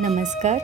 नमस्कार.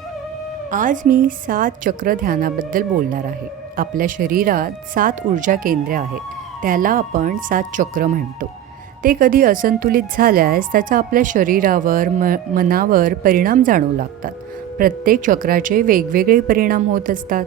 आज मी 7 चक्र ध्यानाबद्दल बोलणार आहे. आपल्या शरीरात 7 ऊर्जा केंद्रे आहेत. त्याला आपण 7 चक्र म्हणतो. ते कधी असंतुलित झाल्यास त्याचा आपल्या शरीरावर मनावर परिणाम जाणवू लागतात. प्रत्येक चक्राचे वेगवेगळे परिणाम होत असतात.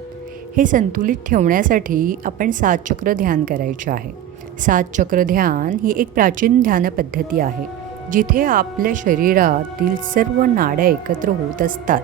हे संतुलित ठेवण्यासाठी आपण 7 चक्र ध्यान करायचे आहे. 7 चक्र ध्यान ही एक प्राचीन ध्यान पद्धती आहे, जिथे आपल्या शरीरातील सर्व नाड्या एकत्र होत असतात.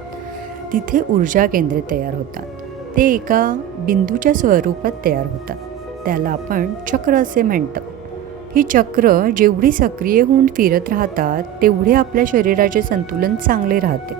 तिथे ऊर्जा केंद्रे तयार होतात. ते एका बिंदूच्या स्वरूपात तयार होतात. त्याला आपण चक्र असे म्हणतो. ही चक्र जेवढी सक्रिय होऊन फिरत राहतात तेवढे आपल्या शरीराचे संतुलन चांगले राहते.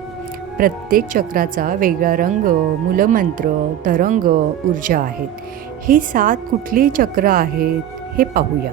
प्रत्येक चक्राचा वेगळा रंग, मूलमंत्र, तरंग, ऊर्जा आहेत. हे 7 कुठली चक्र आहेत हे पाहूया.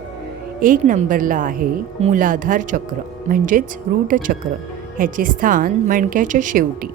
1 नंबरला आहे मूलाधार चक्र म्हणजेच रूट चक्र. ह्याचे स्थान मणक्याच्या शेवटी.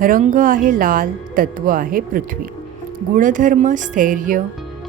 रंग आहे लाल, तत्व आहे पृथ्वी. गुणधर्म स्थैर्य,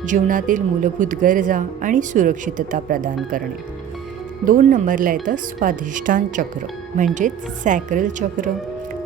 जीवनातील मूलभूत गरजा आणि सुरक्षितता प्रदान करणे. 2 नंबरला येतं स्वाधिष्ठान चक्र म्हणजेच सॅक्रल चक्र.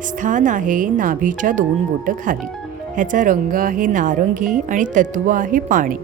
स्थान आहे नाभीच्या 2 बोटं खाली. ह्याचा रंग आहे नारंगी आणि तत्व आहे पाणी.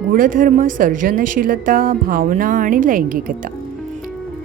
गुणधर्म सर्जनशीलता, भावना आणि लैंगिकता.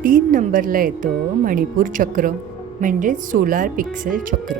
3 नंबरला येतं मणिपूर चक्र म्हणजेच सोलार पिक्सेल चक्र.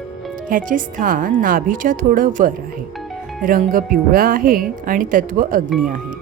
ह्याचे स्थान नाभीच्या थोडं वर आहे. रंग पिवळा आहे आणि तत्व अग्नी आहे.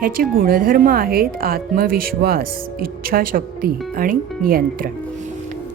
ह्याचे गुणधर्म आहेत आत्मविश्वास, इच्छाशक्ती आणि नियंत्रण.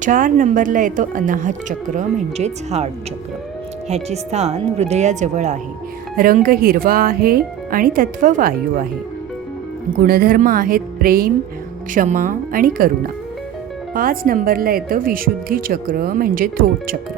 4 नंबरला येतं अनाहत चक्र म्हणजेच हार्ट चक्र. ह्याचे स्थान हृदयाजवळ आहे. रंग हिरवा आहे आणि तत्व वायू आहे. गुणधर्म आहेत प्रेम, क्षमा आणि करुणा. 5 नंबरला येतं विशुद्धी चक्र म्हणजे थ्रोट चक्र.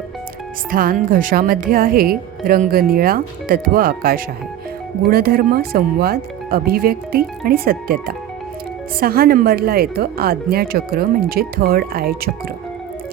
स्थान घशामध्ये आहे. रंग निळा, तत्व आकाश आहे. गुणधर्म संवाद, अभिव्यक्ती आणि सत्यता. 6 नंबरला येतं आज्ञाचक्र म्हणजे थर्ड आय चक्र.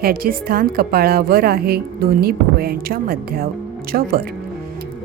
ह्याचे स्थान कपाळावर आहे, दोन्ही भुवयांच्या मध्याच्या वर.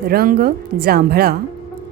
रंग जांभळा.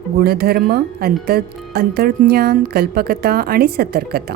गुणधर्म अंतर्ज्ञान, कल्पकता आणि सतर्कता.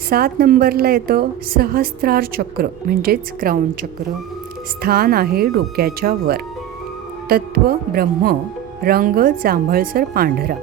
7 नंबरला येतं सहस्त्रार चक्र म्हणजेच क्राउन चक्र. स्थान आहे डोक्याच्या वर. तत्व ब्रह्म. रंग जांभळसर पांढरा.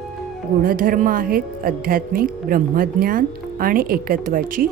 गुणधर्म आहेत आध्यात्मिक, ब्रह्मज्ञान आणि एकत्वाची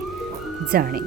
जाणीव.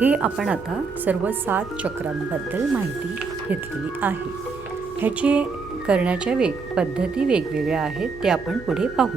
हे आपण आता सर्व 7 चक्रांबद्दल माहिती घेतलेली आहे. ह्याचे करण्याच्या पद्धती वेगवेगळ्या आहेत, ते आपण पुढे पाहूया.